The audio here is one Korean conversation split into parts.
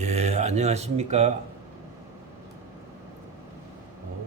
예, 안녕하십니까.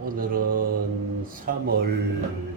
오늘은 3월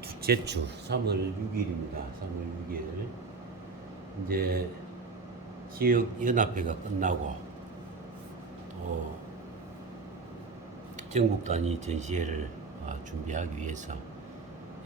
둘째 주, 3월 6일입니다. 3월 6일. 이제 지역 연합회가 끝나고, 전국 단위 전시회를 준비하기 위해서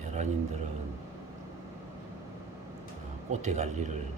에란인들은 꽃대 관리를,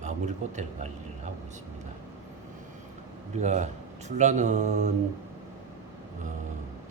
마무리 꽃대 관리를 하고 있습니다. 우리가 출라는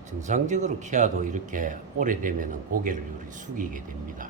정상적으로 키워도 이렇게 오래되면 고개를 요리 숙이게 됩니다.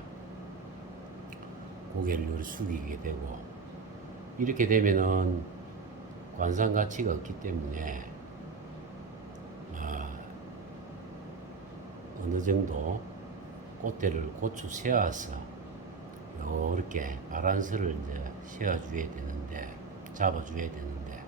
고개를 요리 숙이게 되고, 이렇게 되면은 관상 가치가 없기 때문에 어느 정도 꽃대를 고추 세워서 이렇게 바란스를 이제 세워줘야 되는데, 잡아줘야 되는데,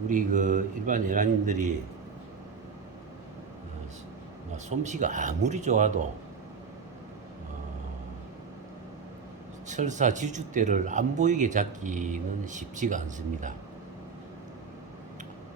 우리 그 일반 일반인들이 솜씨가 아무리 좋아도 철사 지주대를 안 보이게 잡기는 쉽지가 않습니다.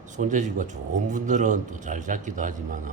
손재주가 좋은 분들은 또 잘 잡기도 하지만은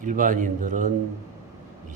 일반인들은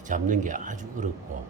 잡는 게 아주 어렵고,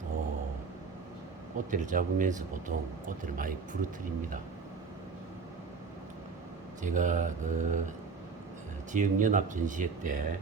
또 꽃대를 잡으면서 보통 꽃대를 많이 부러뜨립니다. 제가 그 지역 연합 전시회 때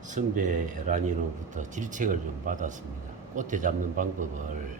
선배 에란이로부터 질책을 좀 받았습니다. 꽃대 잡는 방법을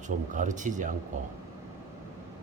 좀 가르치지 않고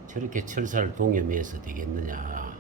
저렇게 철사를 동여매서 되겠느냐.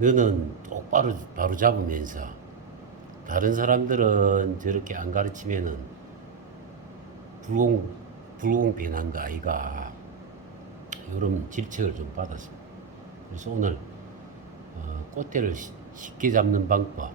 너는 똑바로 바로 잡으면서 다른 사람들은 저렇게 안 가르치면은 불공평한가 아이가, 이런 질책을 좀 받았습니다. 그래서 오늘 꽃대를 쉽게 잡는 방법,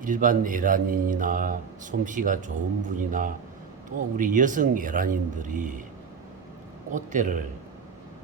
일반 에란인이나 솜씨가 좋은 분이나 또 우리 여성 에란인들이 꽃대를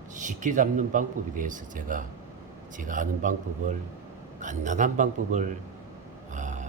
쉽게 잡는 방법에 대해서 제가 아는 방법을, 간단한 방법을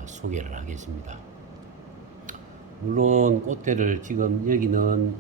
소개를 하겠습니다. 물론 꽃대를 지금 여기는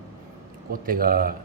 꽃대가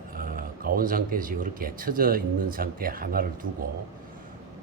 가온 상태에서 이렇게 처져 있는 상태 하나를 두고,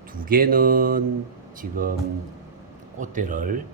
두 개는 지금 꽃대를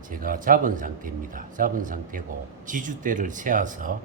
제가 잡은 상태입니다. 잡은 상태고, 지주대를 세워서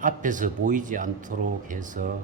앞에서 보이지 않도록 해서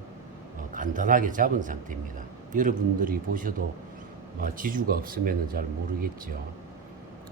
간단하게 잡은 상태입니다. 여러분들이 보셔도 지주가 없으면 잘 모르겠죠.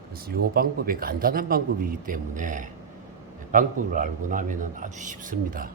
그래서 이 방법이 간단한 방법이기 때문에 방법을 알고 나면 아주 쉽습니다.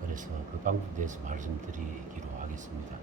그래서 그 방법에 대해서 말씀드리기로 하겠습니다.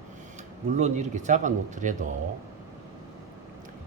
물론 이렇게 잡아 놓더라도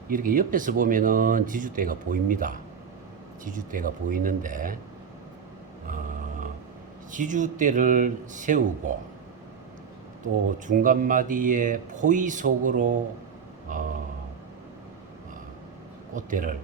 이렇게 옆에서 보면은 지주대가 보입니다. 지주대가 보이는데, 지주대를 세우고 또 중간 마디에 포의 속으로 꽃대를,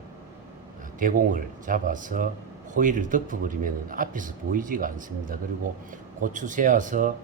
대공을 잡아서 포의를 덮어버리면 앞에서 보이지가 않습니다. 그리고 고추 세워서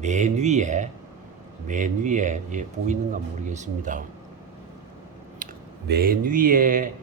맨 위에 보이는가 모르겠습니다. 맨 위에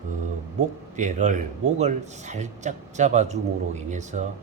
그 목을 살짝 잡아줌으로 인해서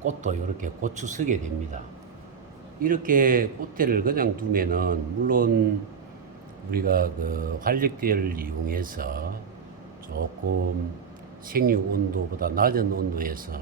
꽃도 이렇게 고추 서게 됩니다. 이렇게 꽃대를 그냥 두면은, 물론 우리가 그 활력대를 이용해서 조금 생육 온도보다 낮은 온도에서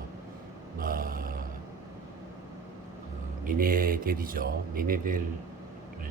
미네델이죠. 미네델을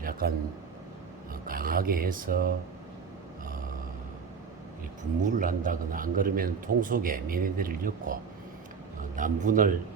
약간 강하게 해서 분무를 한다거나, 안 그러면 통 속에 미네델을 넣고 남분을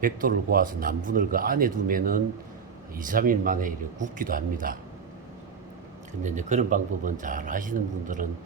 100도를 고아서 남분을 그 안에 두면은 2, 3일 만에 이렇게 굽기도 합니다. 근데 이제 그런 방법은 잘 하시는 분들은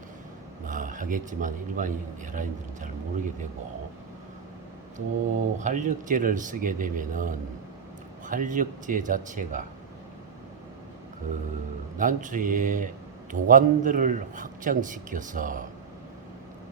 하겠지만 일반인 에라인들은 잘 모르게 되고, 또 활력제를 쓰게 되면은 활력제 자체가 그 난초의 도관들을 확장시켜서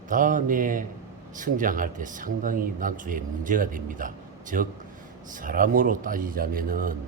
다음에 성장할 때 상당히 난초에 문제가 됩니다. 즉 사람으로 따지자면은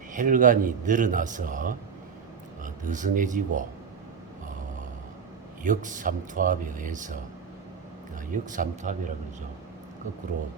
혈관이 늘어나서 느슨해지고 역삼투압에 의해서 역삼투압이라 그러죠. 거꾸로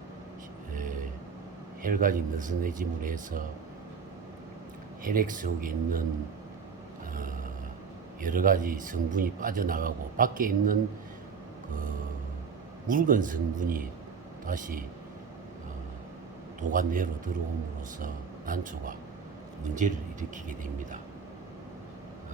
헬간이 느슨해짐으로 해서 헬액 속에 있는 여러 가지 성분이 빠져나가고 밖에 있는 묽은 성분이 다시 도관내로 들어옴으로써 난초가 문제를 일으키게 됩니다.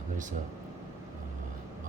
그래서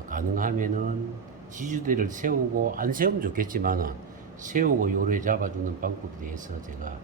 가능하면은 지주대를 세우고 안 세우면 좋겠지만은 세우고 요래 잡아주는 방법에 대해서 제가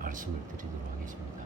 말씀을 드리도록 하겠습니다.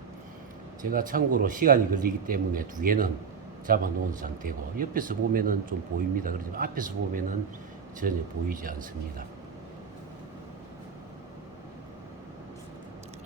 제가 참고로 시간이 걸리기 때문에 두 개는 잡아 놓은 상태고 옆에서 보면은 좀 보입니다. 그렇지만 앞에서 보면은 전혀 보이지 않습니다.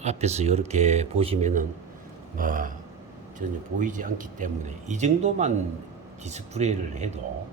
앞에서 이렇게 보시면은 전혀 보이지 않기 때문에 이 정도만 디스플레이를 해도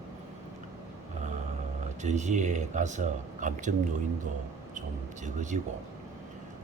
전시회에 가서 감점 요인도 좀 적어지고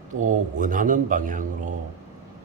또 원하는 방향으로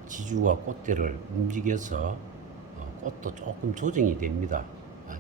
지주와 꽃대를 움직여서 꽃도 조금 조정이 됩니다.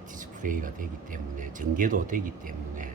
디스플레이가 되기 때문에 전개도 되기 때문에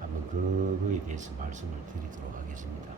한번 그거에 대해서 말씀을 드리도록 하겠습니다.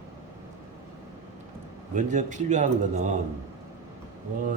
먼저 필요한 거는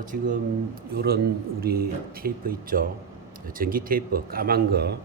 지금 요런 우리 테이프 있죠. 전기 테이프 까만 거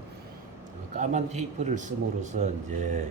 까만 테이프를 씀으로써 이제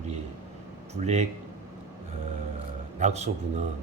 우리 블랙 낙소부는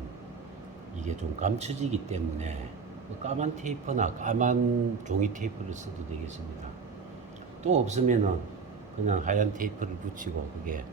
이게 좀 감춰지기 때문에 까만 테이프나 까만 종이 테이프를 써도 되겠습니다. 또 없으면은 그냥 하얀 테이프를 붙이고 그게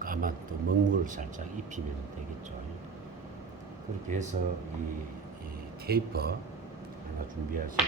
까만 또 먹물을 살짝 입히면 되겠죠. 그렇게 해서 이 테이프 하나 준비하시고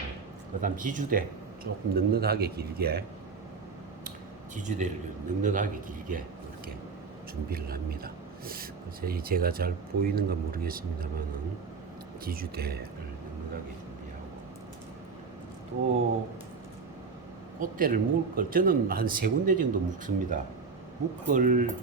그 다음 지주대 조금 넉넉하게 길게 지주대를 넉넉하게 길게 이렇게 준비를 합니다. 그래서 제가 잘 보이는가 모르겠습니다만은 지주대를 넉넉하게 준비하고 또 꽃대를 묶을 걸 저는 한 세 군데 정도 묶습니다. 묶을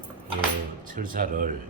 철사를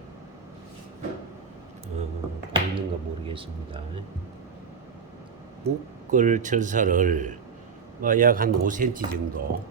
보이는가 모르겠습니다. 묶을 철사를 약 한 5cm 정도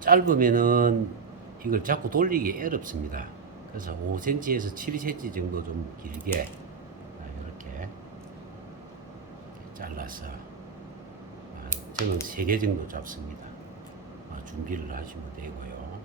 짧으면은 이걸 자꾸 돌리기 어렵습니다. 그래서 5cm에서 7cm 정도 좀 길게 이렇게 잘라서 저는 3개 정도 잡습니다. 준비를 하시면 되고요.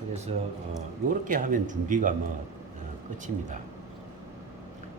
그래서 이렇게 하면 준비가 끝입니다.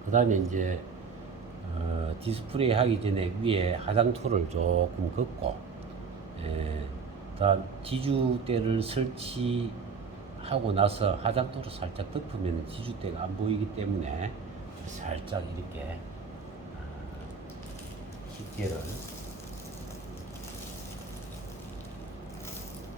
그 다음에 이제 디스플레이 하기 전에 위에 화장토를 조금 걷고 다음 지주대를 설치하고 나서 화장토를 살짝 덮으면 지주대가 안 보이기 때문에 살짝 이렇게 집게를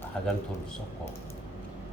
화장토를 쏟고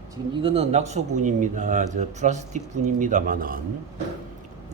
지금 이거는 낙소분입니다. 플라스틱 분입니다만은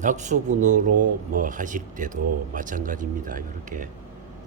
낙소분으로 하실 때도 마찬가지입니다. 이렇게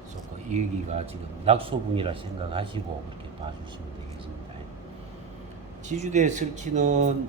쏟고 여기가 지금 낙소분이라 생각하시고 그렇게 봐주시면 되겠습니다. 지주대 설치는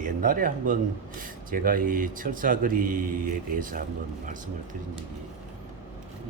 옛날에 한번 제가 이 철사거리에 대해서 한번 말씀을 드린 적이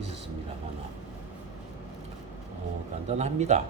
있었습니다만 간단합니다.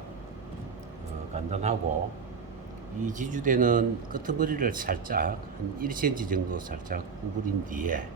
간단하고 이 지주대는 끄트머리를 살짝 한 1cm 정도 살짝 구부린 뒤에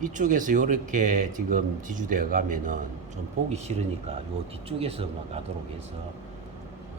이쪽에서 이렇게 지금 지주대가 가면은 좀 보기 싫으니까 요 뒤쪽에서만 가도록 해서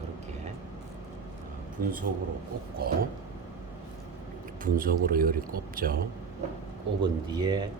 이렇게 분속으로 꽂고 분속으로 요리 꼽죠. 꼽은 뒤에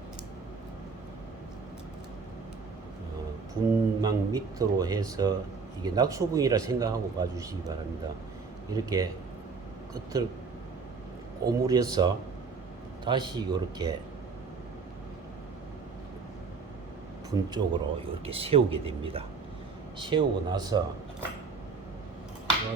분망 밑으로 해서 이게 낙소분이라 생각하고 봐주시기 바랍니다. 이렇게 끝을 오므려서 다시 이렇게 분 쪽으로 이렇게 세우게 됩니다. 세우고 나서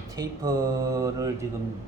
테이프를 지금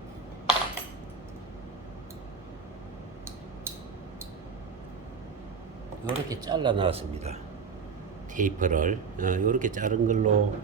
이렇게 잘라 놨습니다. 테이프를 이렇게 자른 걸로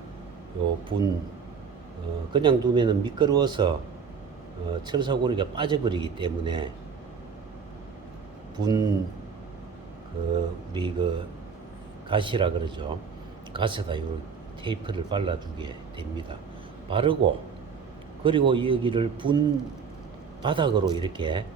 그냥 두면은 미끄러워서 철사고리가 빠져버리기 때문에 우리 가시라 그러죠. 가시에다 요 테이프를 발라주게 됩니다. 바르고 그리고 여기를 분 바닥으로 이렇게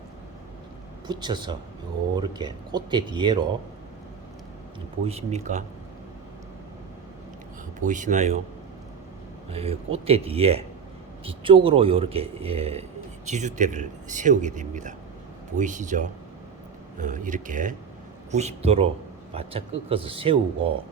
붙여서 요렇게 꽃대 뒤에로 보이십니까? 보이시나요? 꽃대 뒤에 뒤쪽으로 요렇게 지주대를 세우게 됩니다. 보이시죠? 이렇게 90도로 바짝 꺾어서 세우고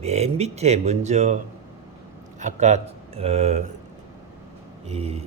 맨 밑에 먼저 아까 이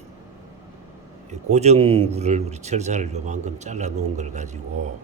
고정부를 우리 철사를 요만큼 잘라 놓은 걸 가지고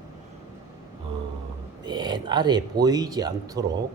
맨 아래 보이지 않도록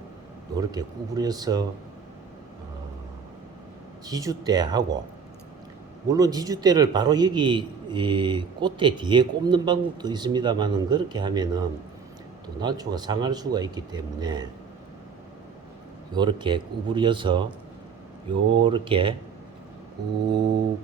이렇게 구부려서 지주대하고, 물론 지주대를 바로 여기 이 꽃대 뒤에 꼽는 방법도 있습니다만은 그렇게 하면은 또 난초가 상할 수가 있기 때문에 요렇게 구부려서 요렇게 꾹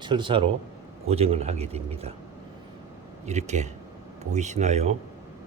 철사로 고정을 하게 됩니다. 이렇게 보이시나요?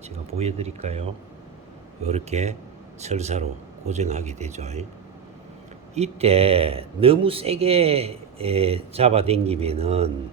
제가 보여드릴까요? 요렇게 철사로 고정하게 되죠. 이때 너무 세게 잡아당기면은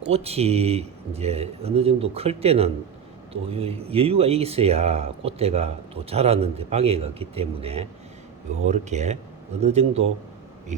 꽃이 이제 어느 정도 클 때는 또 여유가 있어야 꽃대가 또 자랐는데 방해가 없기 때문에 요렇게 어느 정도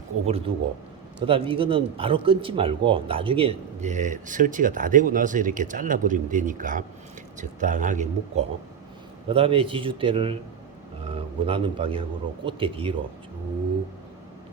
꼬부려 두고, 그 다음 이거는 바로 끊지 말고 나중에 이제 설치가 다 되고 나서 이렇게 잘라버리면 되니까 적당하게 묶고, 그 다음에 지주대를 원하는 방향으로 꽃대 뒤로 쭉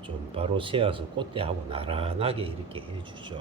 좀 바로 세워서 꽃대하고 나란하게 이렇게 해주죠.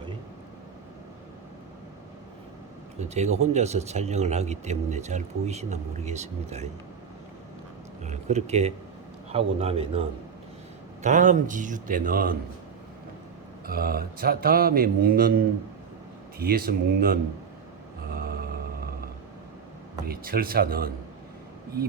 제가 혼자서 촬영을 하기 때문에 잘 보이시나 모르겠습니다. 그렇게 하고 나면은 다음 지주대는 다음에 묶는, 뒤에서 묶는 우리 철사는 이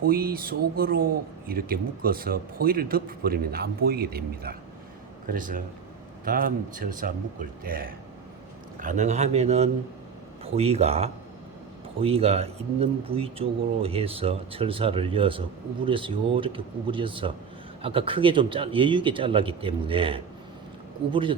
포이 속으로 이렇게 묶어서 포이를 덮어버리면 안 보이게 됩니다. 그래서 다음 철사 묶을 때 가능하면은 포이가 있는 부위 쪽으로 해서 철사를 이어서 구부려서 요렇게 구부려서, 아까 크게 좀 여유 있게 잘랐기 때문에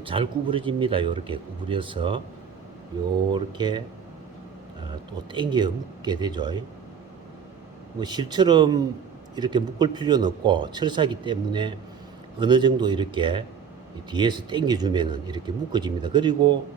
잘 구부러집니다. 요렇게 구부려서 요렇게 또 당겨 묶게 되죠. 뭐 실처럼 이렇게 묶을 필요는 없고 철사기 때문에 어느 정도 이렇게 뒤에서 당겨 주면은 이렇게 묶어집니다. 그리고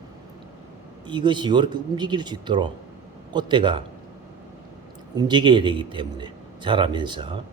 이것이 이렇게 움직일 수 있도록 꽃대가 움직여야 되기 때문에 자라면서,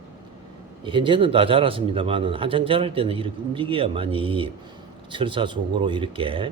현재는 다 자랐습니다만은 한창 자랄 때는 이렇게 움직여야만이 철사 속으로 이렇게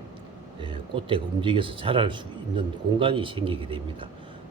꽃대가 움직여서 자랄 수 있는 공간이 생기게 됩니다.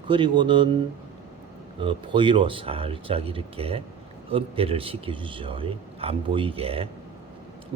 그리고는 포이로 살짝 이렇게 은폐를 시켜주죠. 안 보이게.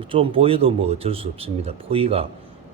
좀 보여도 뭐 어쩔 수 없습니다. 포이가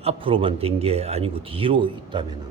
앞으로만 된 게 아니고 뒤로 있다면은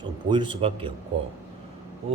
좀 보일 수밖에 없고,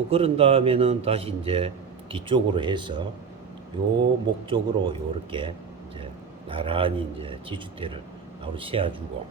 그런 다음에는 다시 이제 뒤쪽으로 해서 요 목쪽으로 요렇게 이제 나란히 이제 지주대를 바로 세워주고,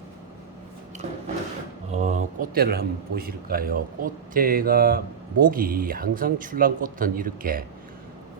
꽃대를 한번 보실까요? 꽃대가 목이 항상 출란꽃은 이렇게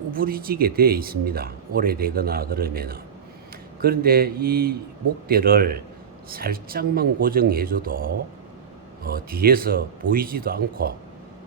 구부러지게 되어 있습니다. 오래되거나 그러면은. 그런데 이 목대를 살짝만 고정해줘도 뒤에서 보이지도 않고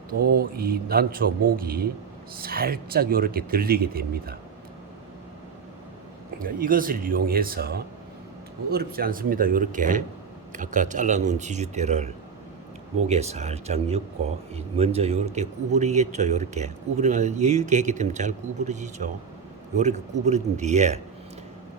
또 이 난초 목이 살짝 이렇게 들리게 됩니다. 그러니까 이것을 이용해서 어렵지 않습니다. 이렇게 아까 잘라놓은 지주대를 목에 살짝 엮고 먼저 이렇게 구부리겠죠. 이렇게 구부리면 여유 있게 했기 때문에 잘 구부러지죠. 이렇게 구부러진 뒤에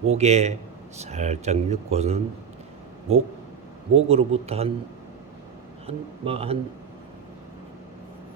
목에 살짝 엮고는 목으로부터 한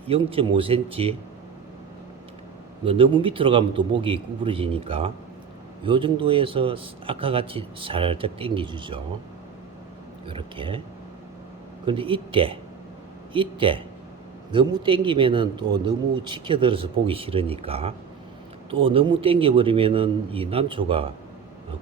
0.5cm, 너무 밑으로 가면 또 목이 구부러지니까 요 정도에서 아까 같이 살짝 당겨주죠. 이렇게. 근데 이때 너무 당기면은 또 너무 치켜들어서 보기 싫으니까, 또 너무 당겨버리면은 이 난초가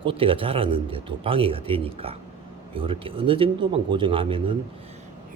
꽃대가 자랐는데 또 방해가 되니까 요렇게 어느 정도만 고정하면은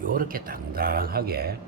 요렇게 당당하게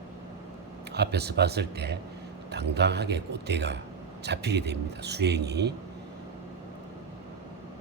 앞에서 봤을 때 당당하게 꽃대가 잡히게 됩니다. 수행이.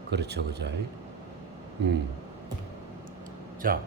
그렇죠, 그죠? 자,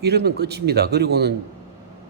이러면 끝입니다. 그리고는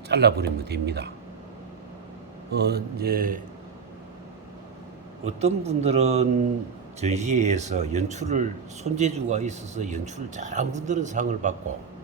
잘라버리면 됩니다. 이제 어떤 분들은 전시회에서 연출을 손재주가 있어서 연출을 잘한 분들은 상을 받고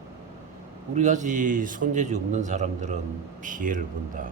우리같이 손재주 없는 사람들은 피해를 본다.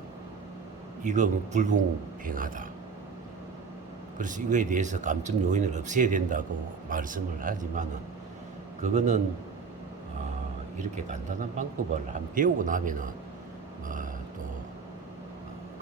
이거 뭐 불공평하다. 그래서 이거에 대해서 감점 요인을 없애야 된다고 말씀을 하지만은 그거는 이렇게 간단한 방법을 한 배우고 나면은 또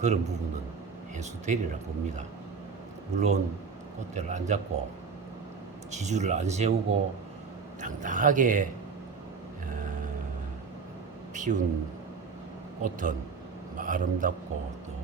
그런 부분은 해소되리라 봅니다. 물론 꽃대를 안 잡고 지주를 안 세우고 당당하게 피운 꽃은 아름답고 또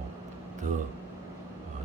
더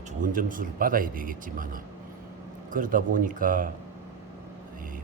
좋은 점수를 받아야 되겠지만 그러다 보니까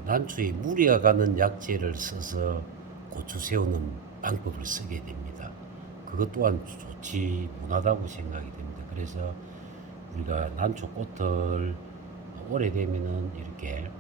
난초에 무리가 가는 약재를 써서 고추 세우는 방법을 쓰게 됩니다. 그것 또한 좋지 못하다고 생각이 됩니다. 그래서 우리가 난초 꽃을 오래되면은 이렇게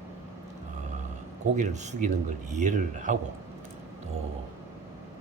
고개를 숙이는 걸 이해를 하고 또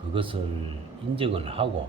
그것을 인정을 하고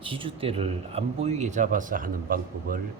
지주대를 안 보이게 잡아서 하는 방법을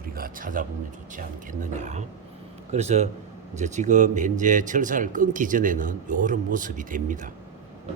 우리가 찾아보면 좋지 않겠느냐. 그래서 이제 지금 현재 철사를 끊기 전에는 이런 모습이 됩니다.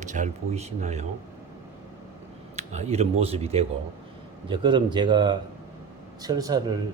잘 보이시나요? 이런 모습이 되고 이제 그럼 제가 철사를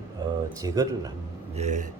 제거를 이제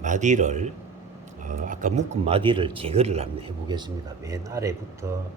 마디를 아까 묶은 마디를 제거를 한번 해보겠습니다. 맨 아래부터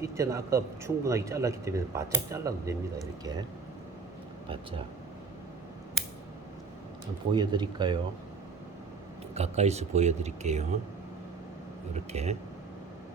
이때는 아까 충분하게 잘랐기 때문에 바짝 잘라도 됩니다. 이렇게 바짝 한번 보여드릴까요? 가까이서 보여드릴게요. 이렇게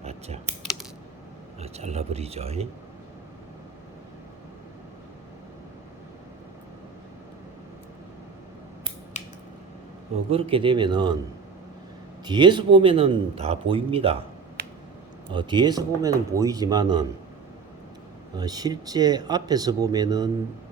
바짝 잘라버리죠. 그렇게 되면은 뒤에서 보면은 다 보입니다. 뒤에서 보면은 보이지만은 실제 앞에서 보면은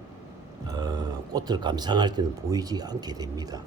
꽃을 감상할 때는 보이지 않게 됩니다.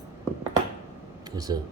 그래서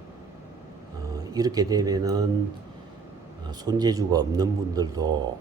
이렇게 되면은 손재주가 없는 분들도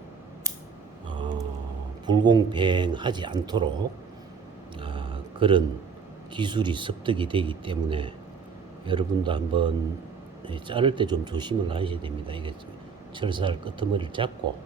불공평하지 않도록 그런 기술이 습득이 되기 때문에 여러분도 한번 자를 때 좀 조심을 하셔야 됩니다. 이게 철사를 끄트머리를 잡고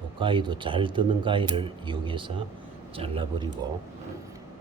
또 가위도 잘 드는 가위를 이용해서 잘라버리고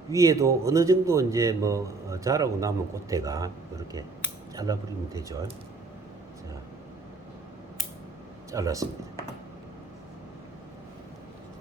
위에도 어느 정도 이제 뭐 자라고 남은 꽃대가 이렇게 잘라버리면 되죠. 자, 잘랐습니다.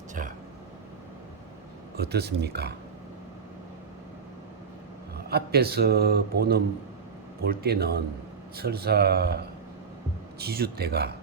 자, 어떻습니까? 앞에서 볼 때는 설사 지주대가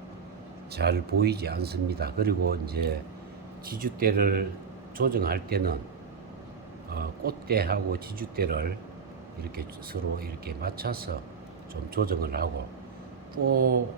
잘 보이지 않습니다. 그리고 이제 지주대를 조정할 때는 꽃대하고 지주대를 이렇게 서로 이렇게 맞춰서 좀 조정을 하고 또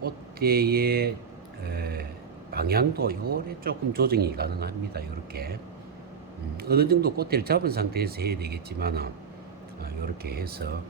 꽃대의 방향도 요래 조금 조정이 가능합니다. 이렇게 어느 정도 꽃대를 잡은 상태에서 해야 되겠지만 이렇게 해서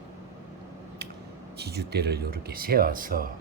지주대를 이렇게 세워서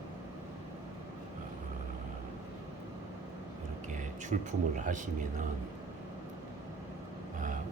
이렇게 출품을 하시면은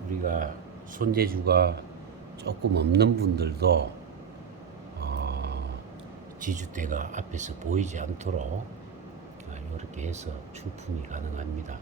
우리가 손재주가 조금 없는 분들도 지주대가 앞에서 보이지 않도록 이렇게 해서 출품이 가능합니다.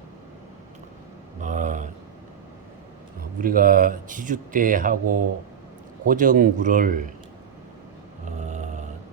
우리가 지주대하고 고정구를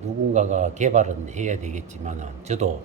누군가가 개발은 해야 되겠지만 저도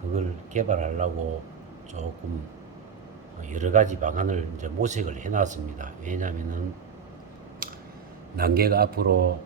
그걸 개발하려고 조금 여러 가지 방안을 이제 모색을 해놨습니다. 왜냐하면은 난개가 앞으로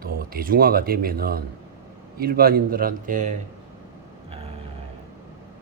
또 대중화가 되면은 일반인들한테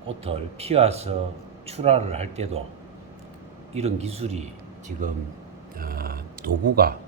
꽃을 피워서 출하를 할 때도 이런 기술이 지금 도구가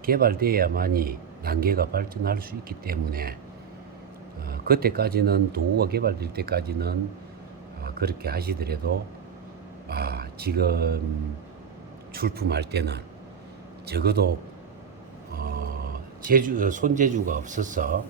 개발돼야만이 난개가 발전할 수 있기 때문에 그때까지는 도구가 개발될 때까지는 그렇게 하시더라도 지금 출품할 때는 적어도 손재주가 없어서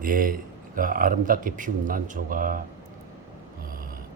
내가 아름답게 피운 난초가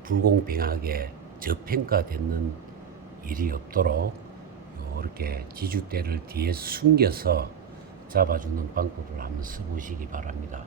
불공평하게 저평가되는 일이 없도록 이렇게 지주대를 뒤에 숨겨서 잡아주는 방법을 한번 써보시기 바랍니다.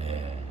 예,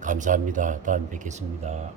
감사합니다. 다음에 뵙겠습니다.